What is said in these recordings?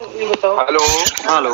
Hello. Hello.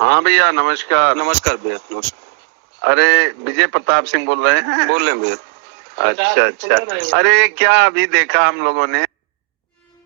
हाँ भैया, नमस्कार। नमस्कार भैया, नमस्कार। अरे, विजय प्रताप सिंह बोल रहे हैं? बोल रहे हैं भैया। अच्छा अच्छा। अरे, क्या अभी देखा हम लोगों ने।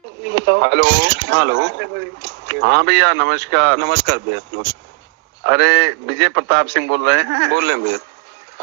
हेलो। हेलो। हाँ भैया, नमस्कार। नमस्कार भैया, नमस्कार। अरे, विजय प्रताप सिंह बोल रहे हैं? बोल रहे हैं भैया।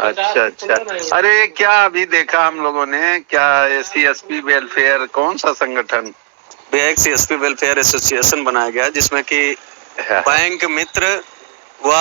अच्छा अच्छा। अरे, क्या अभी देखा हम लोगों ने, क्या SC/SP वेलफेयर कौन सा संगठन? भैया एक CSP वेलफेयर एसोसिएशन बनाया गया जिसमें कि बैंक मित्र व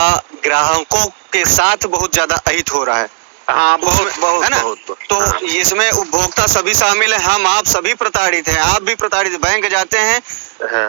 ग्राहकों के साथ बहुत ज्यादा अहित हो रहा है। हाँ, बहुत बहुत है ना? बहुत। तो हाँ। इसमें उपभोक्ता सभी शामिल है, हम आप सभी प्रताड़ित हैं, आप भी प्रताड़ित। बैंक जाते हैं,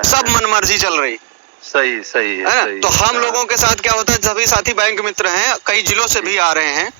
सब मनमर्जी चल रही। सही सही है ना? सही तो हम है। लोगों के साथ क्या होता है, सभी साथी बैंक मित्र हैं, कई जिलों से भी आ रहे हैं।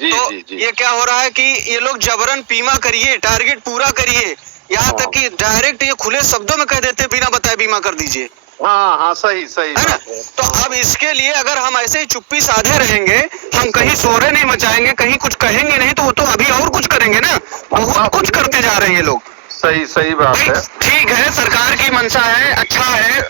जी तो जी जी। ये क्या हो रहा है कि ये लोग जबरन बीमा करिए, टारगेट पूरा करिए, यहाँ तक कि डायरेक्ट ये खुले शब्दों में कह देते हैं, बिना बताए बीमा कर दीजिए। हाँ हाँ, सही सही है ना? बात है। तो अब इसके लिए अगर हम ऐसे ही चुप्पी साधे रहेंगे, हम कहीं शोरे नहीं मचाएंगे, कहीं कुछ कहेंगे नहीं, तो वो तो अभी और कुछ करेंगे ना। बहुत कुछ करते जा रहे हैं ये लोग। सही सही बात है। ठीक है, सरकार की मंशा है, अच्छा है,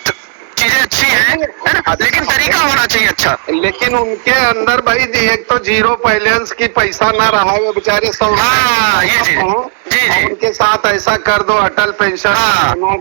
चीजें अच्छी है ना? लेकिन तरीका होना चाहिए अच्छा। लेकिन उनके अंदर भाई एक तो जीरो बैलेंस की पैसा ना रहा है, वो बेचारे 100 हाँ, ये चीज। जी जी। उनके साथ ऐसा कर दो, अटल पेंशन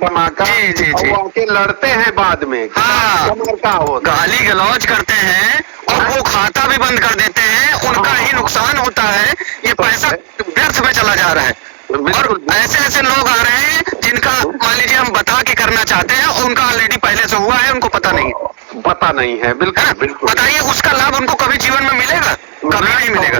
धमाका। जी जी जी। वो आके लड़ते हैं बाद में। हाँ, का होता गाली गलौज करते हैं और वो खाता भी बंद कर देते हैं, उनका ही नुकसान होता है, ये पैसा व्यर्थ में चला जा रहा है। और ऐसे ऐसे लोग आ रहे हैं जिनका मान लीजिए हम बता के करना चाहते हैं और उनका ऑलरेडी पहले से हुआ है, उनको पता नहीं है। पता नहीं है, बिल्कुल बिल्कुल। बताइए उसका लाभ उनको कभी जीवन में मिलेगा? कभी नहीं मिलेगा।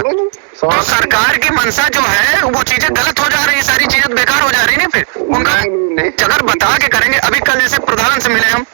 तो सरकार की मंशा जो है वो चीजें गलत हो जा रही है, सारी चीजें बेकार हो जा रही है। फिर उनका अगर बता के करेंगे, अभी कल जैसे प्रधान से मिले हम,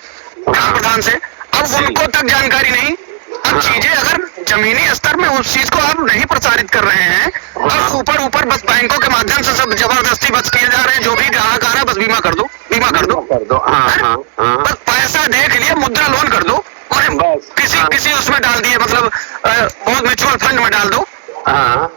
ग्राम प्रधान से, अब उनको तक जानकारी नहीं। अब चीजें अगर जमीनी स्तर में उस चीज को आप नहीं प्रसारित कर रहे हैं और ऊपर ऊपर बस बैंकों के माध्यम से सब जबरदस्ती बस किए जा रहे हैं, जो भी ग्राहक आ रहा है बस बीमा कर दो, बीमा कर दो, कर दो। हाँ, बस पैसा देख लिए, मुद्रा लोन कर दो और किसी उसमें डाल दिए, मतलब बहुत म्यूचुअल फंड में डाल दो।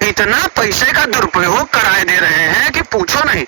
इतना पैसे का दुरुपयोग कराए दे रहे हैं कि पूछो नहीं।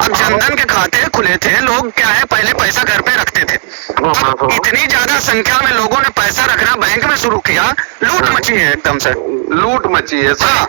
अब जनधन के खाते खुले थे, लोग क्या है पहले पैसा घर पे रखते थे, अब इतनी ज्यादा संख्या में लोगों ने पैसा रखना बैंक में शुरू किया, लूट मची है एकदम से, लूट मची है। हाँ,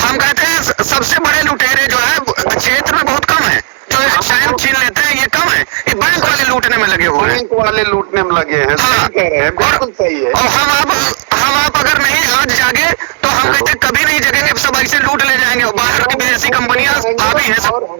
हम कहते हैं सबसे बड़े लुटेरे जो है क्षेत्र में बहुत कम है, जो एक चैन छीन लेते हैं ये कम है, ये बैंक वाले लूटने में लगे हुए हैं। बैंक वाले लूटने में लगे हैं। सही कह रहे हैं, बिल्कुल सही है। और हम आप अगर नहीं आज जागे तो हम कहते कभी नहीं जगेंगे, सब ऐसे लूट ले जाएंगे। बाहर की विदेशी कंपनियां हावी है सब।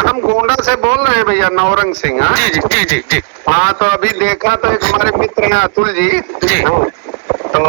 हम गोंडा से बोल रहे हैं भैया, नौरंग सिंह। जी जी जी जी जी। हाँ, तो अभी देखा तो एक हमारे मित्र हैं अतुल जी। जी। तो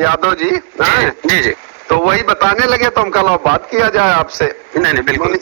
यादव जी। जी जी। तो वही बताने लगे, तो हम कल बात किया जाए आपसे। नहीं बिल्कुल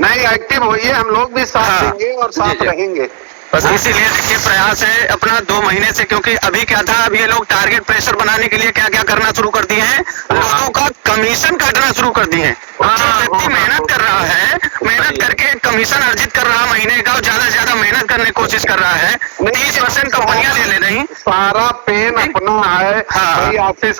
नहीं, एक्टिव होइए, हम लोग भी साथ देंगे और साथ रहेंगे। बस इसीलिए देखिए प्रयास है अपना 2 महीने से, क्योंकि अभी क्या था, अब ये लोग टारगेट प्रेशर बनाने के लिए क्या क्या करना शुरू कर दिए हैं, लोगों का कमीशन काटना शुरू कर दिए हैं। जो व्यक्ति मेहनत कर रहा है, मेहनत करके कमीशन अर्जित कर रहा है महीने का, और ज्यादा से ज्यादा मेहनत करने की कोशिश कर रहा है, 30% कंपनियां ले रही, सारा पेन अपना है। हाँ। ऑफिस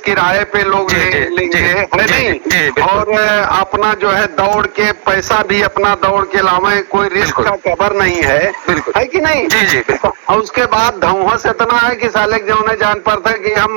किराए पे लोग लेंगे, है नहीं? और अपना जो है दौड़ के पैसा भी अपना दौड़ के लावे, कोई रिस्क का खबर नहीं है, है कि नहीं? जी जी बिल्कुल। और उसके बाद धौंस इतना है कि साले जो उन्हें जान पड़ता है कि हम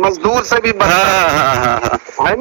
मजदूर से भी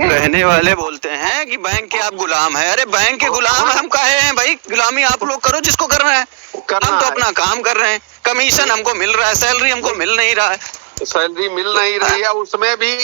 रहने वाले बोलते हैं कि बैंक के आप गुलाम है। अरे बैंक के गुलाम हम काहे हैं भाई? गुलामी आप लोग करो जिसको करना है, हम तो अपना काम कर रहे हैं, कमीशन हमको मिल रहा है, सैलरी हमको मिल नहीं रहा है, सैलरी मिल नहीं रही है, उसमें भी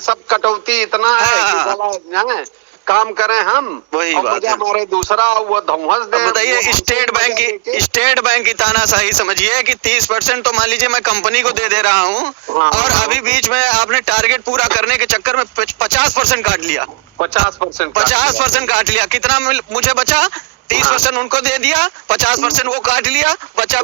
सब कटौती इतना है कि साला काम करें हम, वही बात है। हमारे दूसरा वो धौंस दे। बताइए स्टेट बैंक की तानाशाही समझिए कि 30% तो मान लीजिए मैं कंपनी को दे रहा हूँ, और अभी बीच में आपने टारगेट पूरा करने के चक्कर में 50% काट लिया, 50% काट लिया। कितना मुझे बचा? 30% उनको दे दिया, 50% वो काट लिया, बचा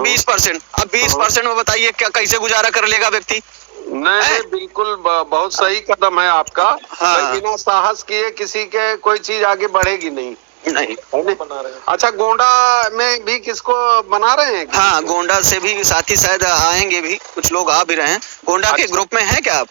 20%। अब 20% में बताइए क्या कैसे गुजारा कर लेगा व्यक्ति? नहीं, बिल्कुल बहुत सही कदम है आपका। हाँ। बिना साहस किए किसी के कोई चीज आगे बढ़ेगी नहीं। बना रहे हैं। अच्छा, गोंडा में भी किसको बना रहे हैं? हाँ, गोंडा से भी साथी शायद आएंगे भी, कुछ लोग आ भी रहे हैं। गोंडा के ग्रुप में है क्या आप?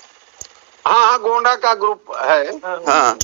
हाँ, गोंडा का ग्रुप है। हाँ,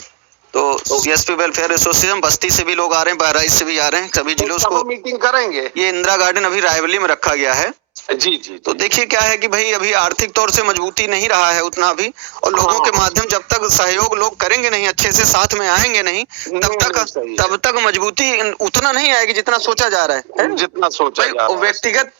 तो सीएसपी वेलफेयर एसोसिएशन बस्ती से भी लोग आ रहे हैं, बहराइच से भी आ रहे हैं, सभी जिलों को मीटिंग करेंगे। ये इंदिरा गार्डन अभी रायबरेली में रखा गया है। जी जी। तो देखिए क्या है कि भाई अभी आर्थिक तौर से मजबूती नहीं रहा है उतना अभी, और लोगों के माध्यम जब तक सहयोग लोग करेंगे नहीं, अच्छे से साथ में आएंगे नहीं, तब तक मजबूती उतना नहीं आएगी जितना सोचा जा रहा है, जितना सोचा जा रहा है।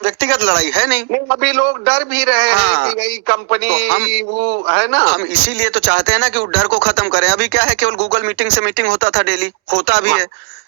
व्यक्तिगत लड़ाई है नहीं। अभी लोग डर भी रहे हैं कि भाई कंपनी तो वो है ना, हम इसीलिए तो चाहते हैं ना कि उस डर को खत्म करें। अभी क्या है, केवल गूगल मीटिंग से मीटिंग होता था, डेली होता भी है,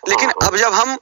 लेकिन अब जब हम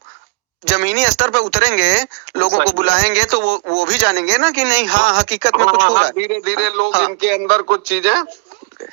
जमीनी स्तर पे उतरेंगे, लोगों को बुलाएंगे, तो वो भी जानेंगे ना कि नहीं, हाँ हकीकत में कुछ हो रहा है। धीरे धीरे लोग इनके अंदर कुछ चीजें,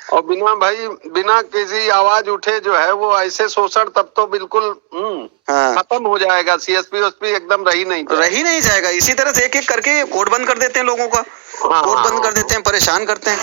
और बिना किसी आवाज उठे जो है वो ऐसे शोषण तब तो बिल्कुल खत्म हो जाएगा। सीएसपी ओएसपी एकदम रही नहीं जाएगा। इसी तरह से एक एक करके कोड बंद कर देते हैं लोगों का, कोड बंद कर देते हैं, परेशान करते हैं,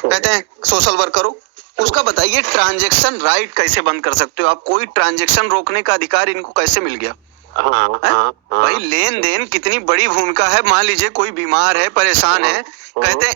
कहते हैं सोशल वर्क करो। उसका बताइए ट्रांजैक्शन राइट कैसे बंद कर सकते हो आप? कोई ट्रांजैक्शन रोकने का अधिकार इनको कैसे मिल गया? भाई लेन देन कितनी बड़ी भूमिका है। मान लीजिए कोई बीमार है, परेशान है, कहते हैं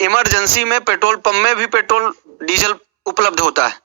इमरजेंसी में पेट्रोल पंप में भी पेट्रोल डीजल उपलब्ध होता है,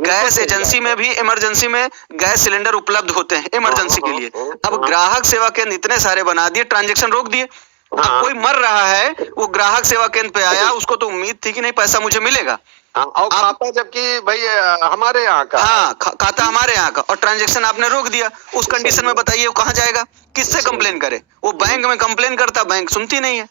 गैस एजेंसी में भी इमरजेंसी में गैस सिलेंडर उपलब्ध होते हैं इमरजेंसी के लिए। अब ग्राहक सेवा केंद्र इतने सारे बना दिए, ट्रांजैक्शन रोक दिए। अब कोई मर रहा है, वो ग्राहक सेवा केंद्र पे आया, उसको तो उम्मीद थी कि नहीं पैसा मुझे मिलेगा, और खाता जबकि भाई हमारे यहाँ का, हाँ खाता हमारे यहाँ का, और ट्रांजैक्शन आपने रोक दिया। उस कंडीशन में बताइए वो कहाँ जाएगा, किससे कंप्लेन करे? वो बैंक में कंप्लेन करता, बैंक सुनती नहीं है।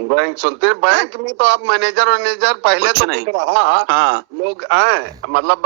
बैंक में तो आप मैनेजर पहले तो नहीं रहा, लोग आए, मतलब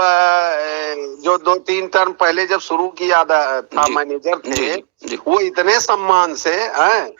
जो 2-3 टर्म पहले जब शुरू किया था मैनेजर थे, वो इतने सम्मान से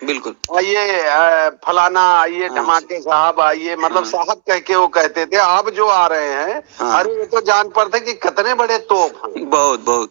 बिल्कुल आइए फलाना आइए, धमाके साहब आइए, मतलब साहब कह के वो कहते थे। अब जो आ रहे हैं, अरे वो तो जान पड़ते कि कितने बड़े तोप हैं। बहुत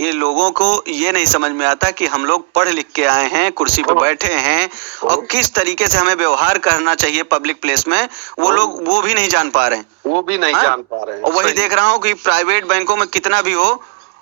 ये लोगों को ये नहीं समझ में आता कि हम लोग पढ़ लिख के आए हैं, कुर्सी पे बैठे हैं, और किस तरीके से हमें व्यवहार करना चाहिए पब्लिक प्लेस में, वो लोग वो भी नहीं जान पा रहे हैं। जान पा रहे हैं। और वही देख रहा हूँ कि प्राइवेट बैंकों में कितना भी हो,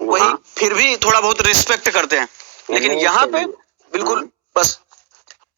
वही फिर भी थोड़ा बहुत रिस्पेक्ट करते हैं, लेकिन यहाँ पे बिल्कुल बस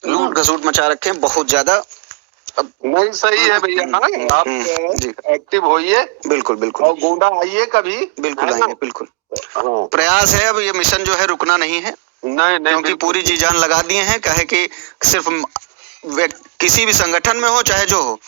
लूट घसूट मचा रखे हैं बहुत ज्यादा। नहीं सही है भैया, आप एक्टिव होइए, बिल्कुल और गोंडा आइए कभी, बिल्कुल आइए, बिल्कुल प्रयास है। अब ये मिशन जो है रुकना नहीं है, नहीं क्योंकि पूरी जी जान लगा दिए हैं। कहे कि सिर्फ किसी भी संगठन में हो चाहे जो हो,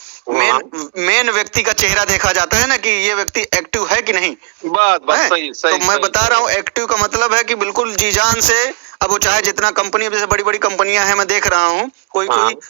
मेन व्यक्ति का चेहरा देखा जाता है ना कि ये व्यक्ति एक्टिव है कि नहीं। बस सही। तो मैं बता रहा हूँ, एक्टिव का मतलब है कि बिल्कुल जी जान से। अब वो चाहे जितना कंपनी, जैसे बड़ी बड़ी कंपनियां हैं, मैं देख रहा हूँ, कोई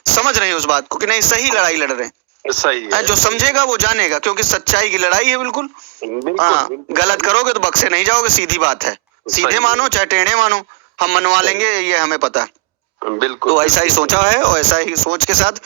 समझ रही है उस बात को कि नहीं सही लड़ाई लड़ रहे हैं। सही है। जो समझेगा वो जानेगा, क्योंकि सच्चाई की लड़ाई है। बिल्कुल गलत करोगे तो बक्से नहीं जाओगे, सीधी बात है। सीधे मानो चाहे टेढ़े मानो, हम मनवा लेंगे, ये हमें पता है। बिल्कुल। तो ऐसा ही सोचा है, और ऐसा ही सोच के साथ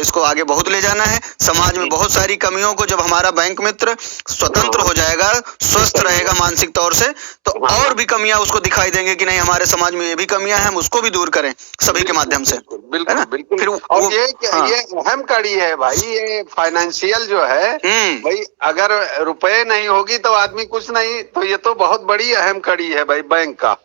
इसको आगे बहुत ले जाना है। समाज में बहुत सारी कमियों को जब हमारा बैंक मित्र स्वतंत्र हो जाएगा, स्वस्थ रहेगा मानसिक तौर से, तो और भी कमियां उसको दिखाई देंगे कि नहीं हमारे समाज में ये भी कमियां हैं, हम उसको भी दूर करें सभी के माध्यम से। बिल्कुल। फिर और ये अहम कड़ी है भाई, ये फाइनेंशियल जो है भाई, अगर रुपए नहीं होगी तो आदमी कुछ नहीं, तो ये तो बहुत बड़ी अहम कड़ी है भाई बैंक का।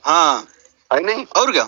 है नहीं? और क्या,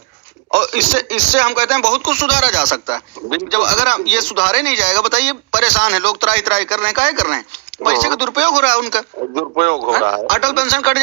और इससे हम कहते हैं बहुत कुछ सुधारा जा सकता है। जब अगर ये सुधारे नहीं जाएगा, बताइए परेशान है लोग, त्राही कर रहे हैं, काहे कर रहे हैं? पैसे का दुरुपयोग हो रहा है, उनका दुरुपयोग हो रहा है। अटल पेंशन कट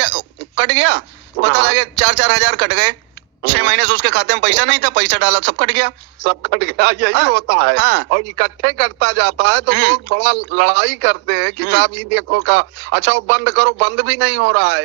गया, पता लगे 4-4 हजार कट गए, 6 महीने से उसके खाते में पैसा नहीं था, पैसा डाला सब कट गया। यही होता है। और इकट्ठे करता जाता है तो लोग बड़ा लड़ाई करते हैं कि साहब ये देखो का, अच्छा वो बंद करो, बंद भी नहीं हो रहा है।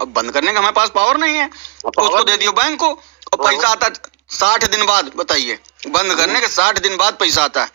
अब बंद करने का हमारे पास पावर नहीं है, तो उसको दे दियो बैंक को, और पैसा आता 60 दिन बाद। बताइए, बंद करने के 60 दिन बाद पैसा आता है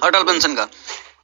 अटल पेंशन का।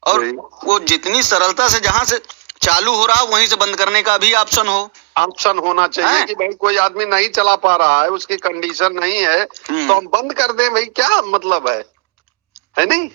और वो जितनी सरलता से जहां से चालू हो रहा है, वहीं से बंद करने का भी ऑप्शन होना चाहिए कि भाई कोई आदमी नहीं चला पा रहा है, उसकी कंडीशन नहीं है, तो हम बंद कर दें। भाई क्या मतलब है नहीं?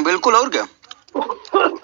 बिल्कुल। और क्या,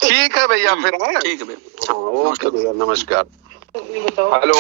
ठीक है भैया, फिर ठीक है भैया, ओके भैया, नमस्कार। हेलो।